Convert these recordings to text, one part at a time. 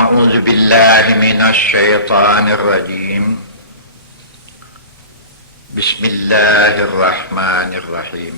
أعوذ بالله من الشيطان الرجيم. بسم الله الرحمن الرحيم.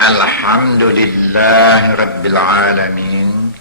الحمد لله رب العالمين،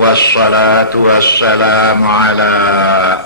والصلاة والسلام على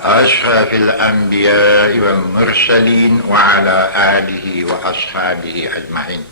أشرف الأنبياء والمرسلين وعلى آله وأصحابه أجمعين.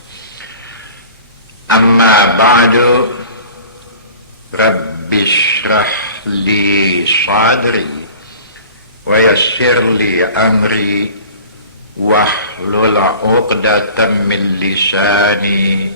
أما بعد، رب اشرح لي صدري ويسر لي أمري واحلل عقدة من لساني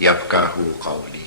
يفقهوا قولي.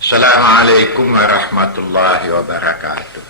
Assalamualaikum warahmatullahi wabarakatuh.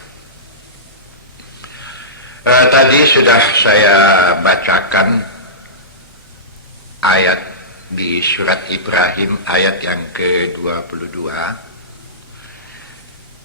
Tadi sudah saya bacakan ayat di surat Ibrahim ayat yang ke-22.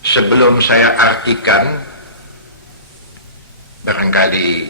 Sebelum saya artikan, barangkali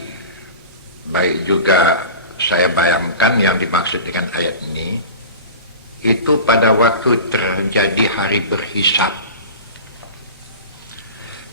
baik juga saya bayangkan yang dimaksud dengan ayat ini, itu pada waktu terjadi hari berhisab.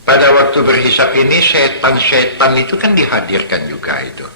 Pada waktu berhisab ini setan-setan itu kan dihadirkan juga itu.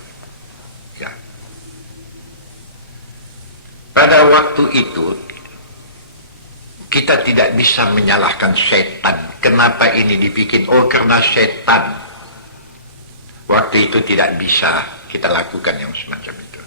Ya. Pada waktu itu kita tidak bisa menyalahkan setan. Kenapa ini dibikin? Oh, karena setan. Waktu itu tidak bisa kita lakukan yang semacam itu.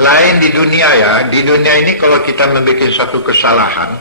Lain di dunia ya. Di dunia ini kalau kita membuat satu kesalahan,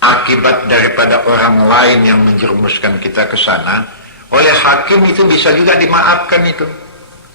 akibat daripada orang lain yang menjerumuskan kita ke sana, oleh hakim itu bisa juga dimaafkan itu.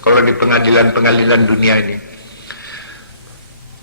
Kalau di pengadilan-pengadilan dunia ini.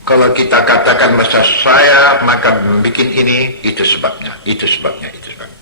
Kalau kita katakan bahasa saya, maka bikin ini, itu sebabnya, itu sebabnya, itu sebabnya.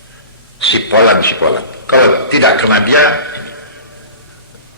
Si Polan. Kalau tidak kena dia,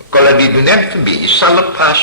kalau di dunia itu bisa lepas.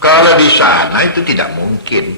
Kalau di sana itu tidak mungkin.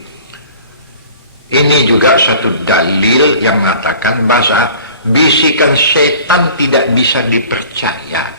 Ini juga satu dalil yang mengatakan bahasa bisikan setan tidak bisa dipercaya.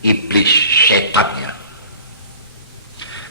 Iblis setannya.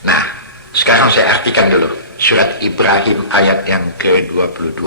Nah, sekarang saya artikan dulu. Surat Ibrahim ayat yang ke-22.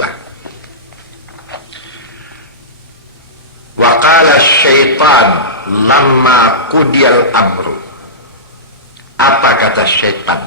Wa qala syaitan lamma qudiyal amru. Apa kata syaitan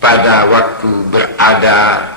pada waktu berada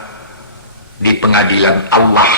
di pengadilan Allah?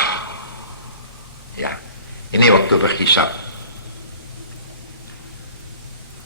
Ya, ini waktu berhisab.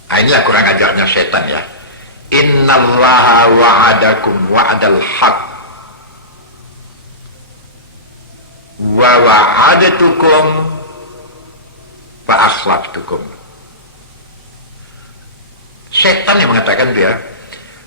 Inilah kurang ajarnya syaitan ya. Innallaha wa'adakum wa'adal haq wa wa'adatukum fa akhlaftukum. Setan yang mengatakan dia,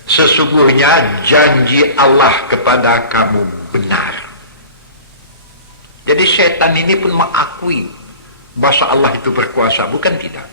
sesungguhnya janji Allah kepada kamu benar. Jadi setan ini pun mengakui bahwa Allah itu berkuasa, bukan tidak.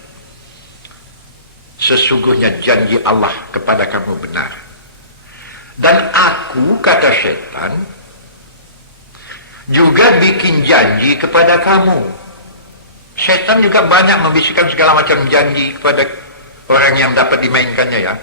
Sesungguhnya janji Allah kepada kamu benar. Dan aku, kata setan, juga bikin janji kepada kamu. Setan juga banyak membisikkan segala macam janji kepada orang yang dapat dimainkannya ya.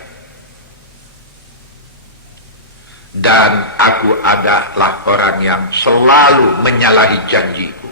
Dan aku adalah orang yang selalu menyalahi janjiku.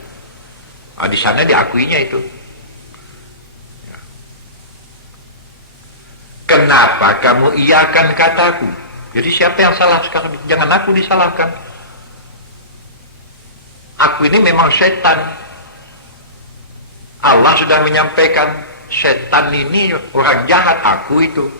Di sana diakuinya itu. Kenapa kamu iakan kataku? Jadi siapa yang salah sekarang? Jangan aku disalahkan. Aku ini memang setan. Allah sudah menyampaikan, setan ini orang jahat, aku itu.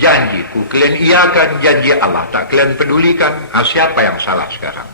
Janjiku kalian iakan, janji Allah tak kalian pedulikan. Siapa yang salah sekarang?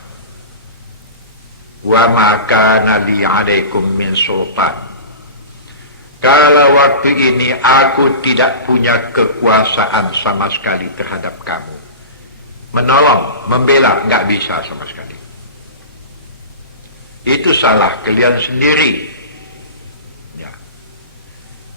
Wa ma kana li 'alaikum min sultan. Kalau waktu ini aku tidak punya kekuasaan sama sekali terhadap kamu. Menolong, membela, nggak bisa sama sekali. Itu salah kalian sendiri. Ya.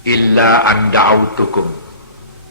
Illa an da'autukum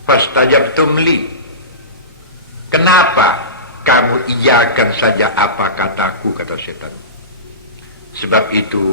fastajabtum li. Kenapa kamu iyakan saja apa kataku, kata setan. Sebab itu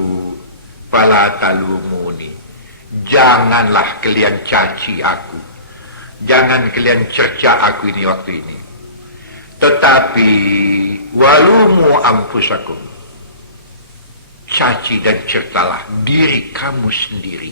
fala talumuni. Janganlah kalian caci aku. Jangan kalian cerca aku ini waktu ini. Tetapi Walumu anfusakum. Caci dan cercalah diri kamu sendiri.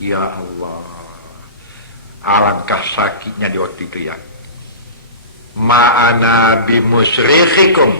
Ya Allah. Alangkah sakitnya di waktu itu ya. Ma'ana bimusrikhikum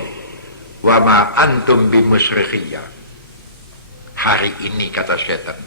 wa ma antum bimusrikhiyya. Hari ini kata setan,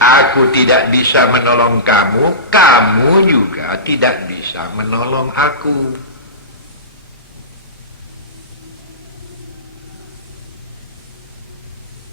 aku tidak bisa menolong kamu, kamu juga tidak bisa menolong aku.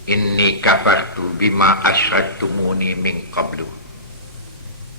Inni kafartu bima asyraktumuni min qablu.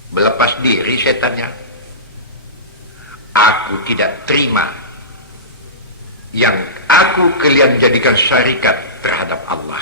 Melepas diri setannya. Aku tidak terima yang aku kalian jadikan syarikat terhadap Allah.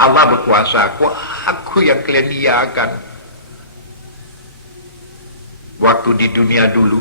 Allah berkuasa, aku yang kalian iakan. Waktu di dunia dulu,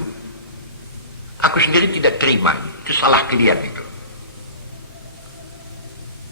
aku sendiri tidak terima. Itu salah kalian itu.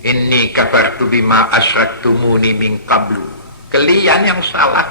Inni kafartu bima asyraktumuni min qablu. Kalian yang salah.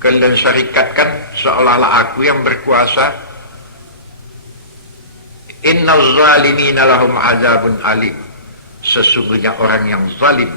Kalian syarikatkan seolah-olah aku yang berkuasa. Innal zalimina lahum azabun alim. Sesungguhnya orang yang zalim,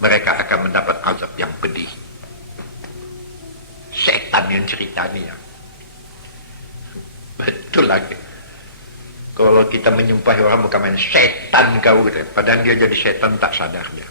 mereka akan mendapat azab yang pedih. Setan yang ceritanya. Betul lagi. Kalau kita menyumpahi orang bukan main setan kau gitu. Padahal dia jadi setan tak sadar dia.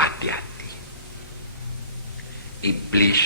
Hati-hati. Iblis,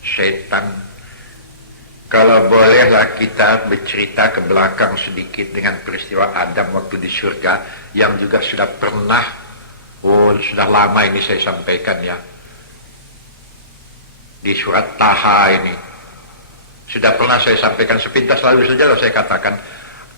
setan. Kalau bolehlah kita bercerita ke belakang sedikit dengan peristiwa Adam waktu di surga. Yang juga sudah pernah, sudah lama ini saya sampaikan ya. Di surat Taha ini. Sudah pernah saya sampaikan sepintas lalu saja lah saya katakan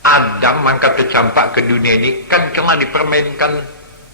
Adam mangkat tercampak ke dunia ini kan karena dipermainkan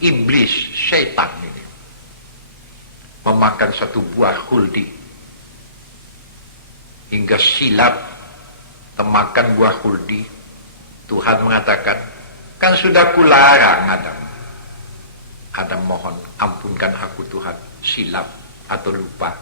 iblis, syaitan ini. Memakan satu buah khuldi. Hingga silap memakan buah khuldi. Tuhan mengatakan, kan sudah kularang Adam. Adam mohon, ampunkan aku Tuhan, silap atau lupa.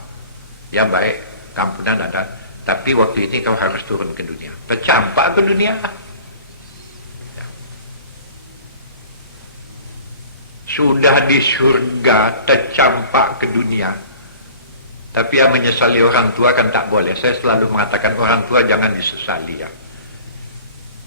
Ya baik, ampunan ada. Tapi waktu ini kau harus turun ke dunia. Tercampak ke dunia. Ya. Sudah di surga, tercampak ke dunia. Tapi yang menyesali orang tua kan tak boleh. Saya selalu mengatakan orang tua jangan disesali ya.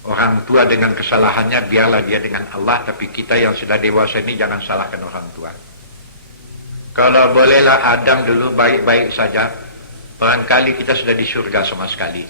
Orang tua dengan kesalahannya biarlah dia dengan Allah. Tapi kita yang sudah dewasa ini jangan salahkan orang tua. Kalau bolehlah Adam dulu baik-baik saja. Barangkali kita sudah di surga sama sekali.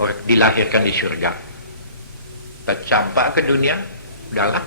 Orang dilahirkan di surga. Tercampak ke dunia, udahlah.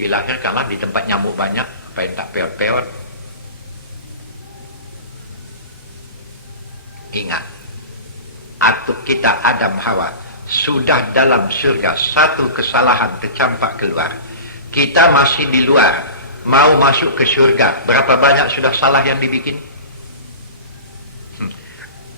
Dilahirkanlah di tempat nyamuk banyak, supaya tak peot-peot. Ingat, atuk kita Adam Hawa sudah dalam surga, satu kesalahan tercampak keluar. Kita masih di luar, mau masuk ke surga. Berapa banyak sudah salah yang dibikin?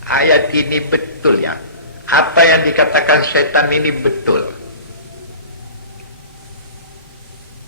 Ayat ini betul ya. Apa yang dikatakan setan ini betul.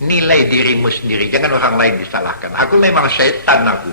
Nilai dirimu sendiri, jangan orang lain disalahkan. Aku memang setan aku.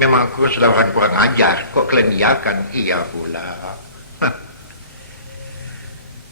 Memang aku sudah orang kurang ajar. Kok kalian iakan? Iya pula.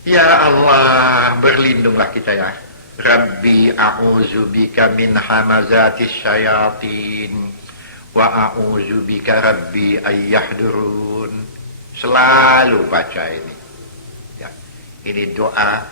Ya Allah, berlindunglah kita ya. Rabbi a'udzubika min hamazatis syayatin wa a'udzubika rabbi ayyahdurun. Selalu baca ini. Ya. Ini doa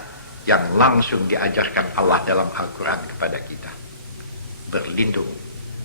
yang langsung diajarkan Allah dalam Al-Quran kepada kita. Berlindung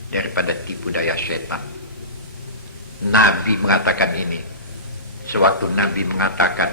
daripada tipu daya setan. Nabi mengatakan ini. Sewaktu Nabi mengatakan,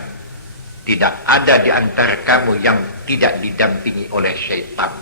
tidak ada di antara kamu yang tidak didampingi oleh setan.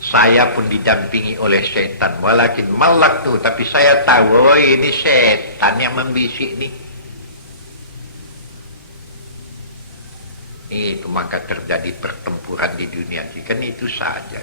Saya pun didampingi oleh setan. Walakin malaktu, tapi saya tahu ini setan yang membisik nih. Itu maka terjadi pertempuran di dunia ini. Kan itu saja.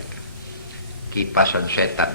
Kipasan setan.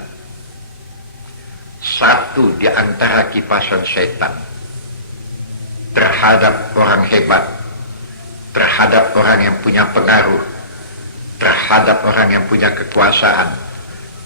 Satu di antara kipasan setan terhadap orang hebat, terhadap orang yang punya pengaruh, terhadap orang yang punya kekuasaan,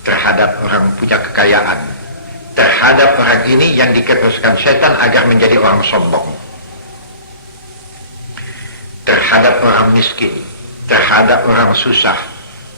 terhadap orang yang punya kekayaan, terhadap orang ini yang dikeruskan setan agar menjadi orang sombong. miskin, terhadap orang susah,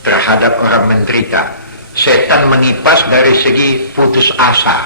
terhadap orang menderita. Setan mengipas dari segi putus asa.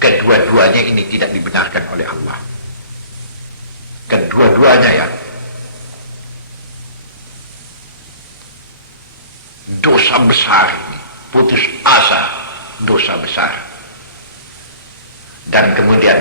Kedua-duanya ini tidak dibenarkan oleh Allah. Kedua-duanya ya. Dosa besar ini. Putus asa, dosa besar. Dan kemudian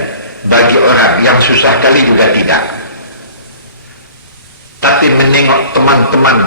bagi orang yang susah kali juga tidak. Tapi menengok teman-teman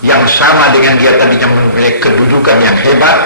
yang sama dengan dia tadinya mempunyai kedudukan yang hebat,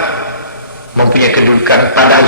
mempunyai kedudukan padahal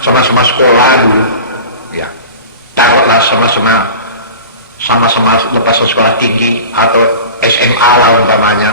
sama-sama sekolah dulu, ya, taruhlah sama-sama lepas sekolah tinggi atau SMA lah umpamanya.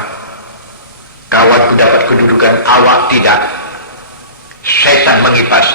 Kawan dapat kedudukan, awak tidak. Setan mengipas,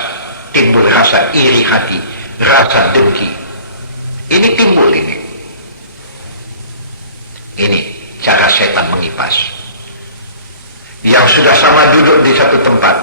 timbul rasa iri hati, rasa dengki. Ini timbul ini. Ini cara setan mengipas. Yang sudah sama duduk di satu tempat,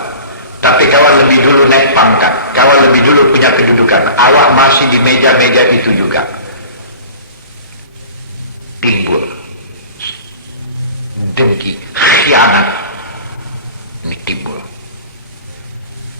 tapi kawan lebih dulu naik pangkat, kawan lebih dulu punya kedudukan, awak masih di meja-meja itu juga. Timbul dengki, khianat. Ini timbul.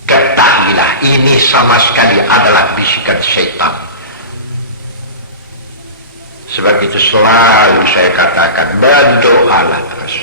Ketahuilah, ini sama sekali adalah bisikan setan. Sebab itu selalu saya katakan, berdoalah terus.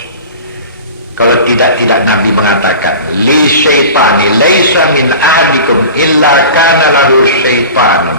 Kalau tidak Nabi mengatakan, li syaitani laisa min ahadikum illa kana lahu syaitan.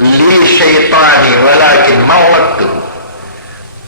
Li syaitani walakin mawattu.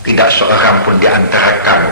Tidak seorang pun di antara kamu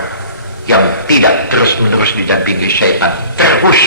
yang tidak terus-menerus didampingi syaitan. Terus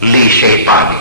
li syaitani.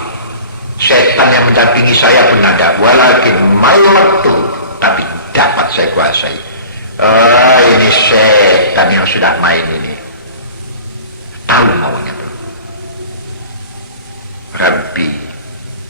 Syaitan yang mendampingi saya pun ada. Walakin mawattu. Tapi dapat saya kuasai. Ini setan yang sudah main ini. Tahu maunya belum? Rabbi,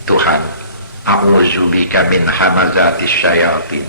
Tuhan, a'udzubika min hamazatis syayatin.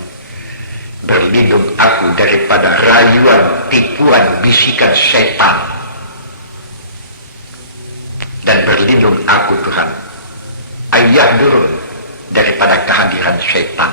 Berlindung aku daripada rayuan, tipuan, bisikan setan. Dan berlindung aku Tuhan, ayah dulu daripada kehadiran setan.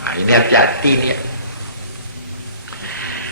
Nah, ini hati-hati nih ya.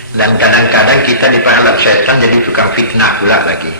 Dan kadang-kadang kita diperalat setan jadi tukang fitnah pula lagi.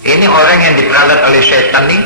Ini orang yang diperalat oleh setan nih,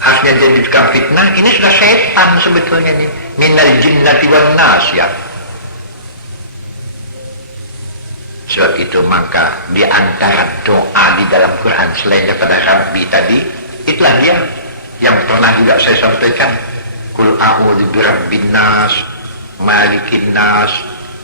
akhirnya jadi tukang fitnah, ini sudah setan sebetulnya nih. Minal jinnati wan nas ya. Sebab itu maka di antara doa di dalam Quran selain daripada Rabbi tadi, itulah dia yang pernah juga saya sampaikan. Qul a'udzu birabbin nas, malikin nas,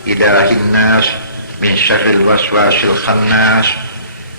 ilahin nas, min syarril waswasil khannas,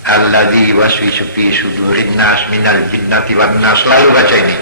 alladzi waswisu fi sudurin nas minal jinnati wan nas. Lalu baca ini.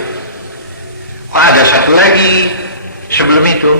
Oh, ada satu lagi sebelum itu.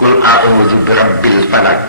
Qul a'udzu birabbil falaq.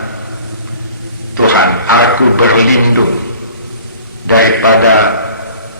Tuhan, aku berlindung daripada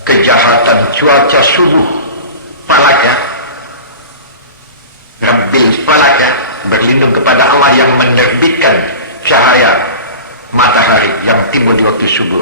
kejahatan cuaca subuh. Falak ya. Rabbil falak ya. Berlindung kepada Allah yang menerbitkan cahaya matahari yang timbul di waktu subuh.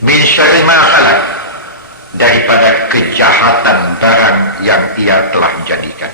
Min syarri ma khalaq. Daripada kejahatan barang yang ia telah jadikan.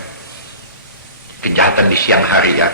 Kejahatan di siang hari ya.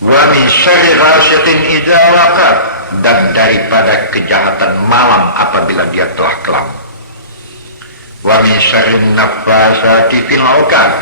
Wa min syarri ghasiqin idza waqab. Dan daripada kejahatan malam apabila dia telah kelam. Wa min syarri naffasati fil 'uqad.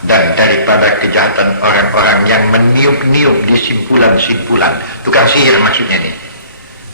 Dan daripada kejahatan orang-orang yang meniup-niup di simpulan-simpulan. Tukang sihir maksudnya nih.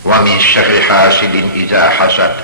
Wa min syarri hasidin idza hasad.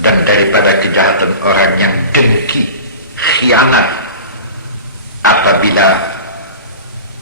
Dan daripada kejahatan orang yang dengki, khianat apabila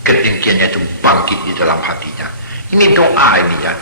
kedengkiannya itu bangkit di dalam hatinya. Ini doa ini ya.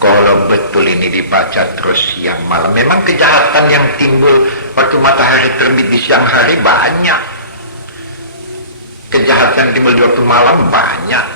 Kalau betul ini dibaca terus siang malam, memang kejahatan yang timbul waktu matahari terbit di siang hari banyak. Kejahatan yang timbul di waktu malam banyak.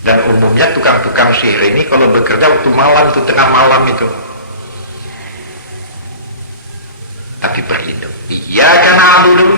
Dan umumnya tukang-tukang sihir ini kalau bekerja waktu malam, itu tengah malam itu. Tapi berlindung. Iyyaka na'budu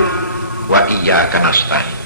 wa iyyaka nasta'in.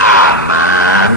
Aman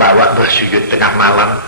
bawa bersujud tengah malam.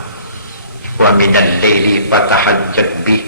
Wa minal laili fatahajjat bi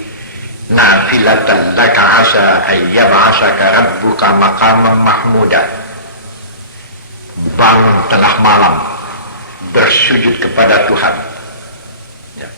nafilatan laka asa ayyab'asaka rabbuka maqaman mahmuda. Bangun tengah malam bersujud kepada Tuhan, ya.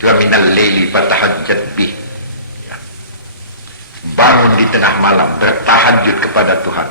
Wa minal laili fatahajjat bih, ya. Bangun di tengah malam bertahajud kepada Tuhan.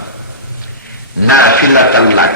Nafilatan lak,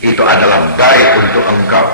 itu adalah baik untuk engkau.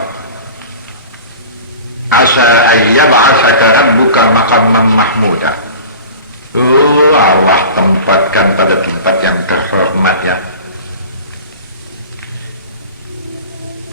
Asa ayyab'asaka rabbuka maqaman mahmuda. Allah tempatkan pada tempat yang terhormat, ya.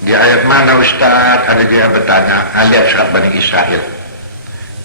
Di ayat mana Ustaz? Ada dia bertanya. Lihat surat Bani Israel,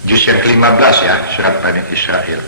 juz yang ke-15, ya, surat Bani Israel.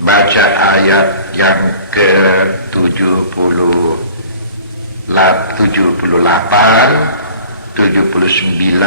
Baca ayat yang ke-78, 79,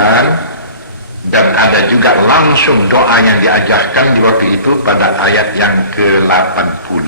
dan ada juga langsung doa yang diajarkan di waktu itu pada ayat yang ke-80.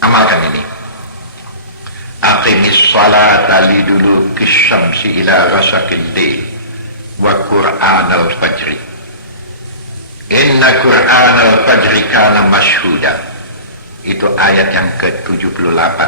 Amalkan ini. Aqimis salata lidulukis syamsi ila ghasaqil lail wa qur'anal fajri. Inna qur'anal fajri kana mashhuda. Itu ayat yang ke-78.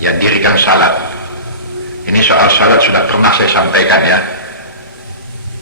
Ya, dirikan salat. Ini soal salat sudah pernah saya sampaikan, ya.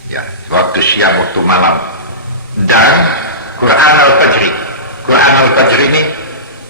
Ya, waktu siang, waktu malam. Dan qur'anal fajri. Qur'anal fajri ini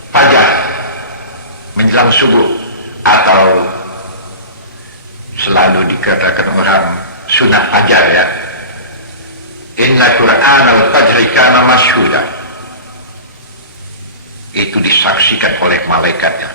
fajar, menjelang subuh, atau selalu dikatakan orang sunat fajar, ya. Inna qur'anal fajri kana mashhuda. Itu disaksikan oleh malaikat, ya.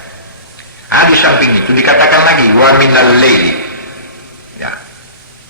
Di samping itu dikatakan lagi wa minal laili, ya,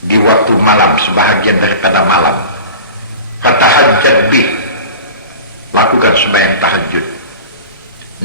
di waktu malam, sebahagian daripada malam. Fatahajjat bih, lakukan sembahyang tahajud.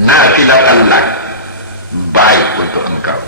Nafilatan lak, baik untuk engkau.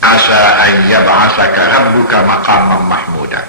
Asa ayyab'asaka rabbuka maqaman mahmuda.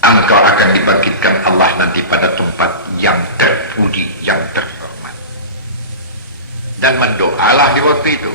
Engkau akan dibangkitkan Allah nanti pada tempat yang terpuji, yang terhormat. Dan mendoalah di waktu itu.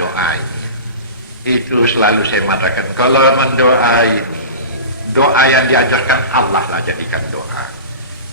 Doa ini, itu selalu saya mengatakan, kalau mendoa ini, doa yang diajarkan Allah lah jadikan doa.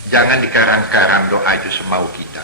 Jangan dikarang-karang doa itu semau kita.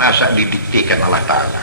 Masa didiktikan Allah Ta'ala.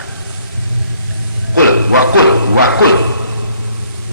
Qul wa qul,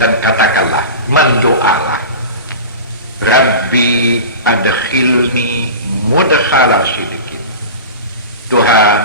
dan katakanlah, mendoalah. Rabbi adkhilni mudkhala sidqin. Tuhan,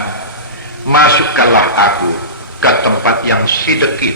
masukkanlah aku ke tempat yang sidqin.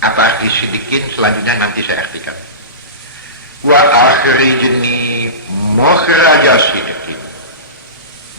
Apa arti sidqin? Selanjutnya nanti saya artikan. Wa akhrijni mukhraja sidqin.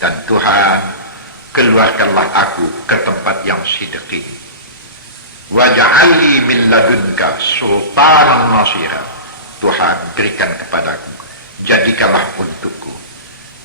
Dan Tuhan, keluarkanlah aku ke tempat yang sidqin. Waj'alni min ladunka sultanan nasira. Tuhan, berikan kepadaku, jadikanlah untukku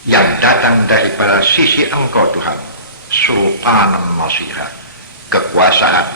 yang datang daripada sisi engkau Tuhan, sultanan nasira, kekuasaan,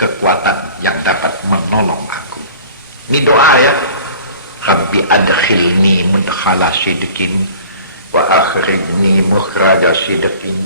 kekuatan yang dapat menolong aku. Ini doa, ya. Rabbi adkhilni mudkhala sidqin wa akhrijni mukhraja sidqin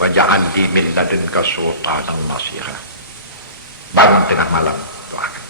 waj'alni min ladunka sultanan nasira. Bangun tengah malam, doakan.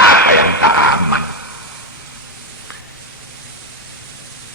Apa yang tak aman?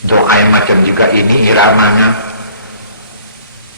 Doa yang macam juga ini iramanya.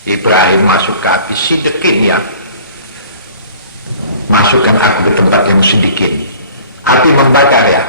Ibrahim masuk ke api sidqin, ya. Masukkan aku ke tempat yang sedikit. Api membakar, ya.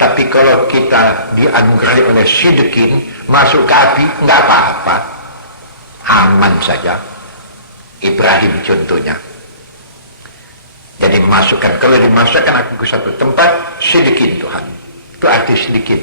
Tapi kalau kita dianugerahi oleh sidqin, masuk ke api, nggak apa-apa. Aman saja. Ibrahim contohnya. Jadi masukkan, kalau dimasukkan aku ke satu tempat, sidqin Tuhan. Itu arti sedikit.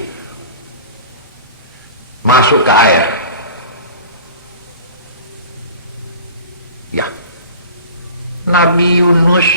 Masuk ke air. Ya. Nabi Yunus,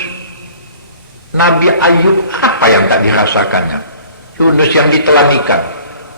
Nabi Ayub, apa yang tak dirasakannya? Yunus yang ditelan ikan.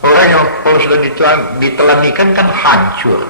Orang yang kalau sudah ditelan ikan kan hancur,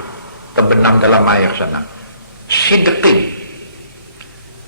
terbenam dalam air sana. Sidqin.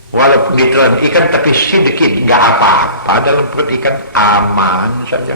Walaupun ditelan ikan tapi sidqin, nggak apa-apa dalam perut ikan, aman saja.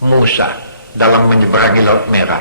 Musa dalam menyeberangi Laut Merah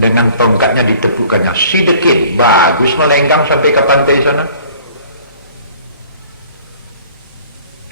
dengan tongkatnya ditepukannya, sedikit, bagus melenggang sampai ke pantai sana.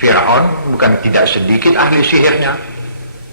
Firaun bukan tidak sedikit ahli sihirnya,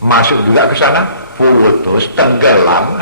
masuk juga ke sana, putus, tenggelam,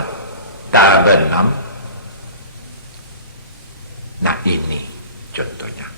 tak benam. Nah ini contohnya.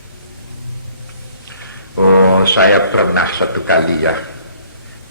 Oh, saya pernah satu kali ya,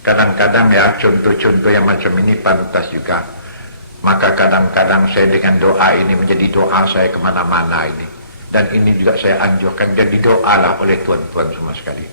kadang-kadang ya contoh-contoh yang macam ini pantas juga. Maka kadang-kadang saya dengan doa ini menjadi doa saya kemana-mana ini. Dan ini juga saya anjurkan jadi doalah oleh tuan-tuan semua sekali.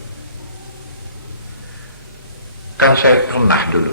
Kan saya pernah dulu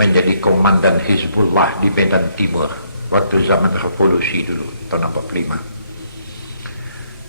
menjadi komandan Hizbullah di Medan Timur waktu zaman revolusi dulu tahun 45.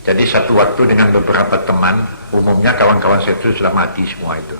Jadi satu waktu dengan beberapa teman, umumnya kawan-kawan saya itu sudah mati semua itu.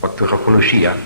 Waktu revolusi ya,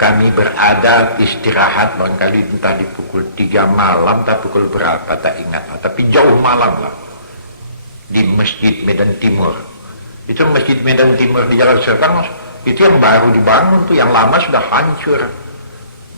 kami berada istirahat barangkali entah di pukul 3 malam, tak pukul berapa tak ingat, tapi jauh malam lah, di Masjid Medan Timur. Itu Masjid Medan Timur di Jalan Serpong, itu yang baru dibangun tuh, yang lama sudah hancur.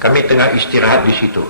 Kami tengah istirahat di situ.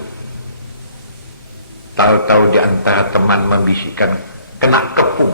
Tahu-tahu di antara teman membisikkan, kena kepung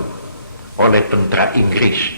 oleh tentara Inggris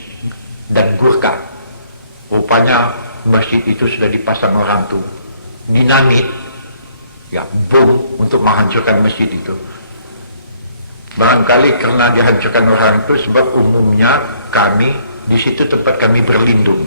dan Gurkha. Rupanya masjid itu sudah dipasang orang tuh dinamit, ya, bom untuk menghancurkan masjid itu. Barangkali karena dihancurkan orang itu, sebab umumnya kami di situ tempat kami berlindung,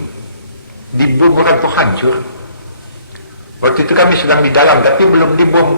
dibom orang itu hancur. Waktu itu kami sedang di dalam tapi belum dibom.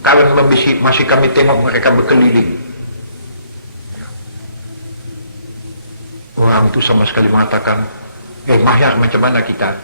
Kawan membisik, masih kami tengok mereka berkeliling. Orang itu sama sekali mengatakan, Mahyar, macam mana kita?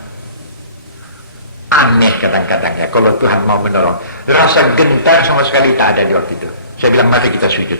Aneh kadang-kadang ya, kalau Tuhan mau menolong. Rasa gentar sama sekali tak ada di waktu itu. Saya bilang, mari kita sujud.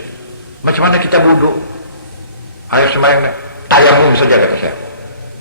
Macam mana kita wudhu? Ayo sembahyang, tayamum saja kata saya.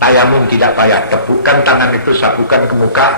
Tayamum tidak payah, tepukan tangan itu, sapukan ke muka.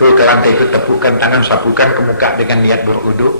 Tuh ke lantai itu, tepukan tangan, sapukan ke muka dengan niat berwudhu.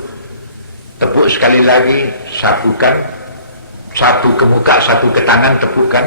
Tepuk sekali lagi, sapukan. Satu ke muka, satu ke tangan, tepukan,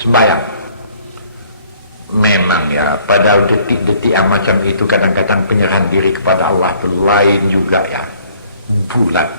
sembahyang. Memang ya, pada detik-detik yang macam itu kadang-kadang penyerahan diri kepada Allah itu lain juga ya, bulat.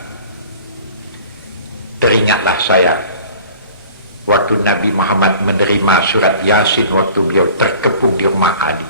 Teringatlah saya waktu Nabi Muhammad menerima surat Yasin waktu beliau terkepung di rumah Ali,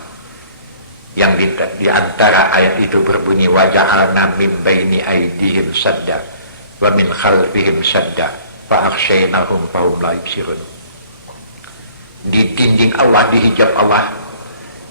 yang di antara ayat itu berbunyi, wa ja'alna min baini aydihim sadda wa min khalfihim sadda fa akhshaynahum fahum la yubsirun. Di dinding Allah, di hijab Allah,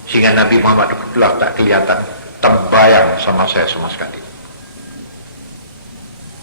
sehingga Nabi Muhammad Abdullah tak kelihatan, terbayang sama saya sama sekali.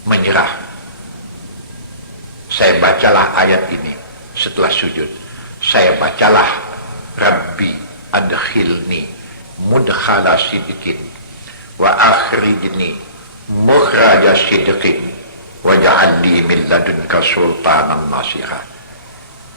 Menyerah. Saya bacalah ayat ini setelah sujud. Saya bacalah, Rabbi adkhilni mudkhala sidqin wa akhrijni mukhraja sidqin wa ja'alni min ladunka sultanan nasira.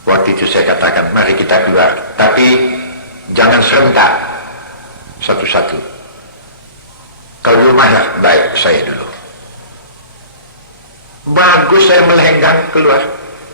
Waktu itu saya katakan, mari kita keluar, tapi jangan serentak, satu-satu. Kalau rumah ya, baik, saya dulu. Bagus saya melenggang keluar.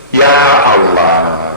Ya Allah,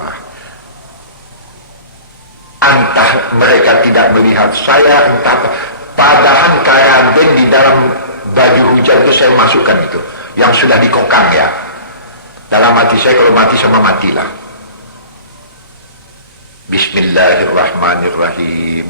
entah mereka tidak melihat saya, entah padahal karaben di dalam baju hujan itu saya masukkan itu, yang sudah dikokang ya. Dalam hati saya, kalau mati sama matilah. Bismillahirrahmanirrahim.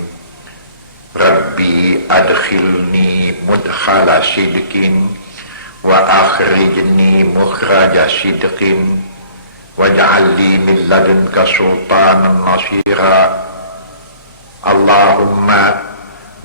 Rabbi adkhilni mudkhala sidqin wa akhrijni mukhraja sidqin waj'alni min ladunka sultanan nasira. Allahumma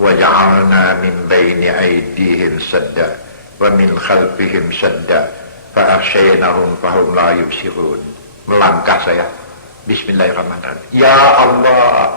waj'alna min baini aydihim sadda wa min khalfihim sadda fa akhshaynahum fahum la yubsirun. Melangkah saya, Bismillahirrahmanirrahim. Ya Allah,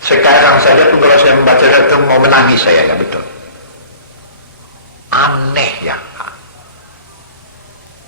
sekarang saja tuh kalau saya membaca itu mau menangis saya, ya betul. Aneh ya.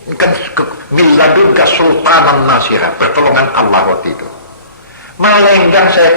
Ini kan milladunka sultanan nasira, pertolongan Allah waktu itu. Melenggang saya,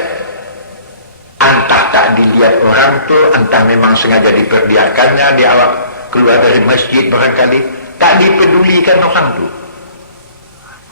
entah tak dilihat orang tuh, entah memang sengaja diperbiarkannya, di awal keluar dari masjid barangkali, tak dipedulikan orang tuh.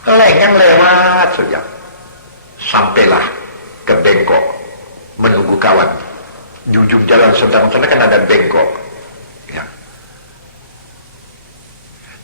Lenggang lewat saja. Sampailah ke bengkok menunggu kawan. Di ujung jalan seberang sana kan ada bengkok. Ya.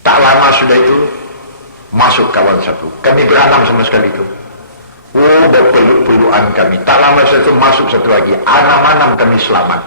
Tak lama sudah itu masuk kawan satu. Kami berenam sama sekali itu. Oh, berpeluk-pelukan kami. Tak lama setelah itu masuk satu lagi. Anam-anam kami selamat.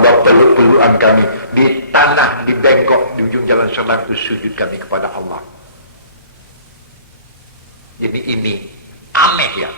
Berpeluk-pelukan kami. Di tanah, di bengkok, di ujung jalan seberang itu sujud kami kepada Allah. Jadi ini aneh ya.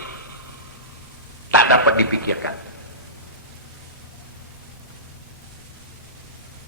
Tak dapat dipikirkan.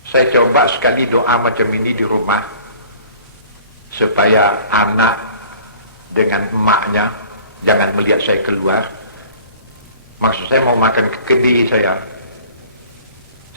Saya coba sekali doa macam ini di rumah. Supaya anak dengan emaknya jangan melihat saya keluar. Maksud saya mau makan kedai saya.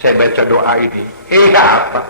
Saya baca doa ini. Apa?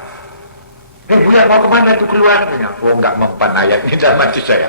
Buya mau kemana itu keluarnya? Oh, enggak mempan ayat ini dalam hati saya.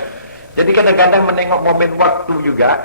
Jadi kadang-kadang menengok momen waktu juga.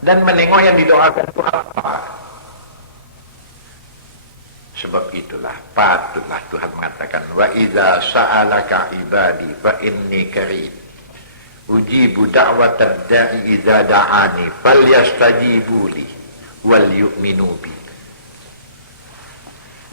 Dan menengok yang didoakan itu apa. Sebab itulah patutlah Tuhan mengatakan wa idza sa'alaka ibadi fa inni karim ujibu da'watad da'i idza da'ani falyastajibu li wal yu'minu bi.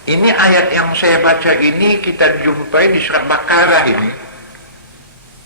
Ini ayat yang saya baca ini kita jumpai di surat Baqarah ini.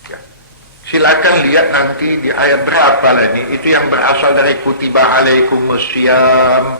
Ya. Silakan lihat nanti di ayat berapa lah ini. Itu yang berasal dari kutiba alaikumus syiyam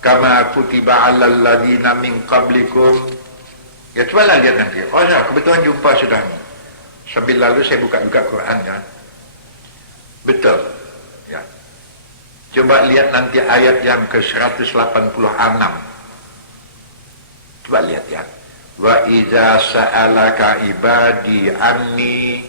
kama kutiba alal ladina min qablikum. Ya cobalah lihat nanti. Oh ya, kebetulan jumpa sudah. Sambil lalu saya buka juga Quran kan. Betul. Ya. Coba lihat nanti ayat yang ke-186. Coba lihat ya. Wa idza sa'alaka ibadi anni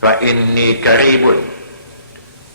fa inni qaribun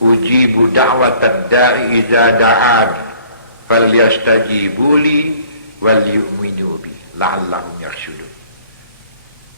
ujibu da'watad da'i idza da'an falyastajibu li wal yu'minu bi la'allahum yarshudun.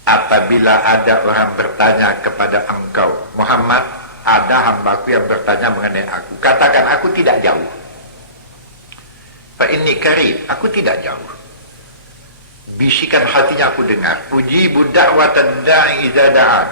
Apabila ada orang bertanya kepada engkau Muhammad, ada hambaku yang bertanya mengenai aku, katakan aku tidak jauh. Fa inni qarib, aku tidak jauh. Bisikan hatinya aku dengar. Ujibu da'watan da'i idza da'an.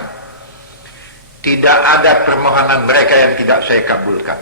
Tidak ada permohonan mereka yang tidak saya kabulkan.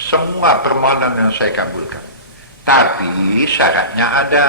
Semua permohonan yang saya kabulkan. Tapi syaratnya ada.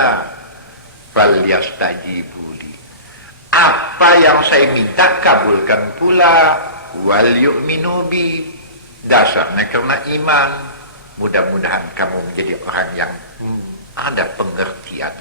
Falyastajibu li. Apa yang saya minta kabulkan pula. Wal yu'minu bi. Dasarnya karena iman. Mudah-mudahan kamu menjadi orang yang ada pengertian.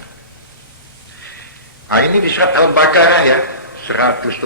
Nah, ini di surat Al-Baqarah ya, 186.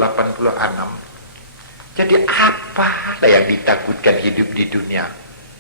Jadi apa yang ditakutkan hidup di dunia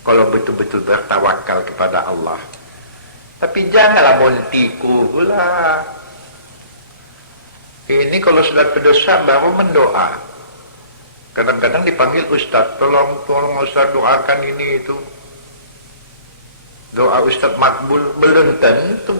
kalau betul-betul bertawakal kepada Allah. Tapi janganlah montiku pula. Ini kalau sudah berdosa baru mendoa. Kadang-kadang dipanggil Ustaz, tolong Ustaz doakan ini itu. Doa Ustaz makbul belum tentu.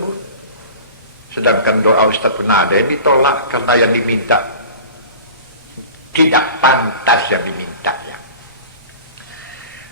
Sedangkan doa Ustaz Penada ditolak karena yang diminta tidak pantas yang dimintanya.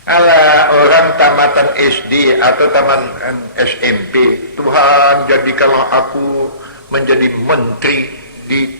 Ala orang tamatan SD atau taman SMP, Tuhan jadikanlah aku menjadi menteri di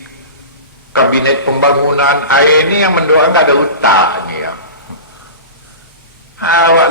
kabinet pembangunan. Ini yang mendoa nggak ada hutangnya. Awak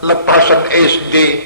lepasan SD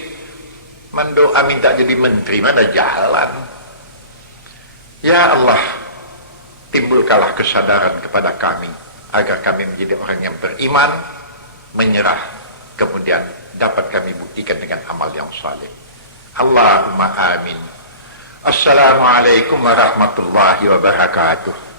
mendoa minta jadi menteri, mana jalan. Ya Allah, timbulkanlah kesadaran kepada kami agar kami menjadi orang yang beriman, menyerah, kemudian dapat kami buktikan dengan amal yang saleh. Allahumma amin. Assalamualaikum warahmatullahi wabarakatuh.